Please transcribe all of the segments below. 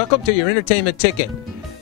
welcome to your entertainment ticket.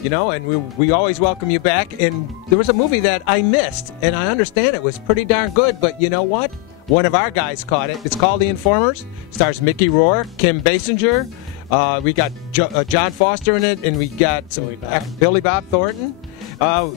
You know, and we always welcome you back. And there was a movie that I missed, and I understand it was pretty darn good, but you know what? One of our guys caught it. It's called The Informers. Stars Mickey Rourke, Kim Basinger. We got John Foster in it, and we got some Billy Bob Thornton.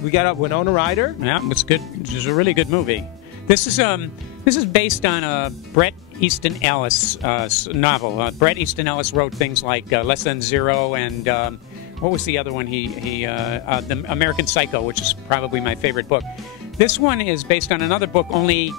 We got Winona Ryder. Yeah, it's good. It's a really good movie. This is based on a Bret Easton Ellis novel. Bret Easton Ellis wrote things like Less Than Zero and what was the other one? The American Psycho, which is probably my favorite book. This one is based on another book. Only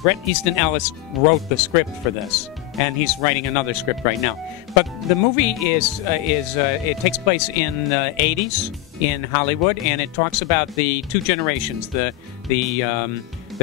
Bret Easton Ellis wrote the script for this, and he's writing another script right now. But the movie it takes place in the 80s in Hollywood, and it talks about the two generations, the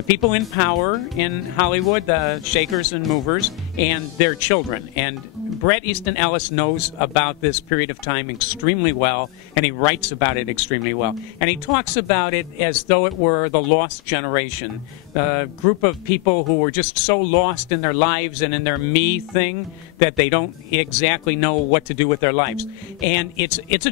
people in power in Hollywood, the shakers and movers, and their children. And Bret Easton Ellis knows about this period of time extremely well, and he writes about it extremely well. And he talks about it as though it were the lost generation, a group of people who were just so lost in their lives and in their me thing that they don't exactly know what to do with their lives. And it's a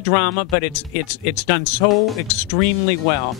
drama, but it's done so extremely well.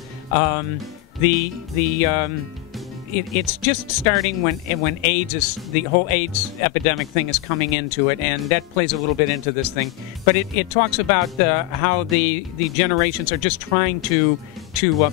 It's just starting when AIDS is, the whole AIDS epidemic thing is coming into it, and that plays a little bit into this thing. But it talks about how the generations are just trying to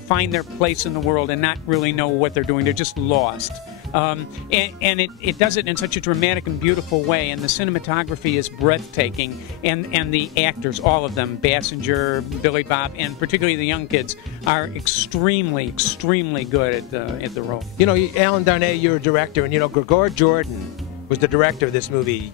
find their place in the world and not really know what they're doing. They're just lost. And it does it in such a dramatic and beautiful way, and the cinematography is breathtaking, and the actors, all of them, Basinger, Billy Bob, and particularly the young kids, are extremely, extremely good at the role. You know, Alyn Darnay, you're a director, and you know, Gregor Jordan was the director of this movie.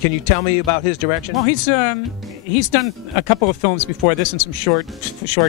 Can you tell me about his direction? Well, he's done a couple of films before this and some short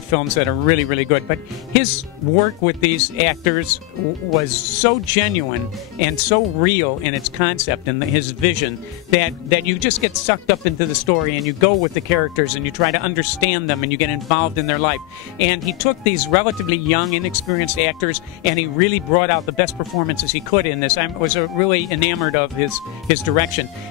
films that are really, really good. But his work with these actors was so genuine and so real in its concept and his vision that you just get sucked up into the story and you go with the characters and you try to understand them and you get involved in their life. And he took these relatively young, inexperienced actors and he really brought out the best performances he could in this. I was really enamored of his direction.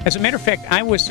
As a matter of fact, I was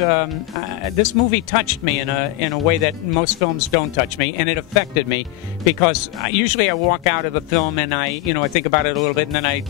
this movie touched me in a way that most films don't touch me, and it affected me because usually I walk out of a film and I think about it a little bit and then I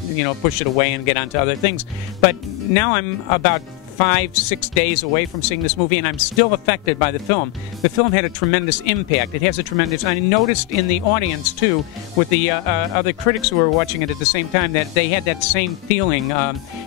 push it away and get on to other things. But now I'm about 5-6 days away from seeing this movie, and I'm still affected by the film. The film had a tremendous impact. It has a tremendous... I noticed in the audience, too, with the other critics who were watching it at the same time, that they had that same feeling.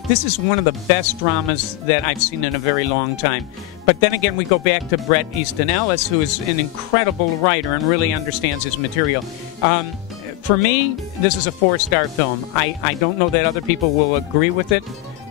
This is one of the best dramas that I've seen in a very long time. But then again, we go back to Bret Easton Ellis, who is an incredible writer and really understands his material. For me, this is a 4-star film. I don't know that other people will agree with it,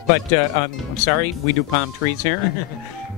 but I'm sorry, we do palm trees here.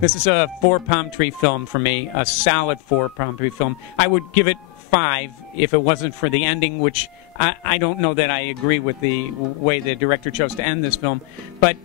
This is a 4 palm tree film for me, a solid 4 palm tree film. I would give it 5 if it wasn't for the ending, which I don't know that I agree with the way the director chose to end this film. But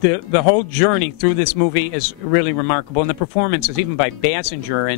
the whole journey through this movie is really remarkable, and the performances, even by Basinger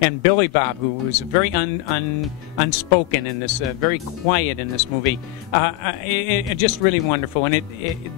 and Billy Bob, who was very unspoken in this, very quiet in this movie, just really wonderful. And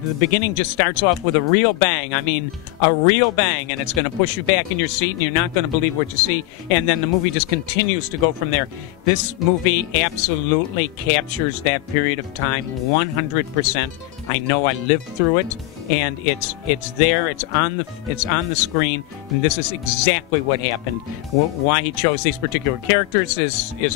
the beginning just starts off with a real bang. I mean, a real bang, and it's going to push you back in your seat, and you're not going to believe what you see. And then the movie just continues to go from there. This movie absolutely captures that period of time 100%. I know I lived through it, and it's there. It's on the screen, and this is exactly what happened. Why he chose these particular characters is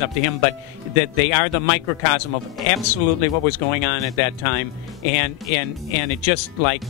up to him, but that they are the microcosm of absolutely what was going on at that time, and it just, like,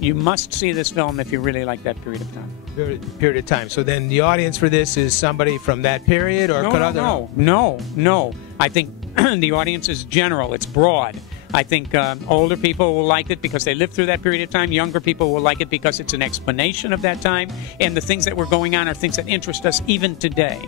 you must see this film if you really like that period of time. Period of time. So then the audience for this is somebody from that period, or No. I think the audience is general. It's broad. I think older people will like it because they lived through that period of time. Younger people will like it because it's an explanation of that time. And the things that were going on are things that interest us even today.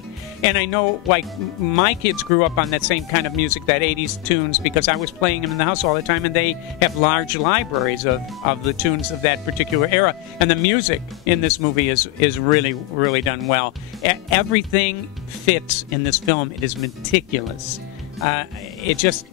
And I know, like, my kids grew up on that same kind of music, that 80s tunes, because I was playing them in the house all the time. And they have large libraries of the tunes of that particular era. And the music in this movie is really, really done well. Everything fits in this film. It is meticulous. It just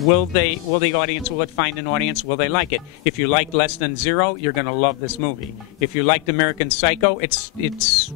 will the audience, will it find an audience? Will they like it? If you like Less Than Zero, you're going to love this movie. If you liked American Psycho, it's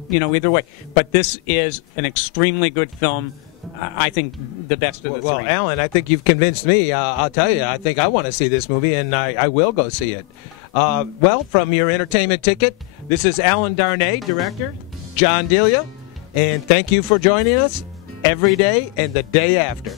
either way. But this is an extremely good film. I think the best of the three. Well, Alyn, I think you've convinced me. I'll tell you, I think I want to see this movie, and I will go see it. Well, from your entertainment ticket, this is Alyn Darnay, director, John Delia, and thank you for joining us every day and the day after.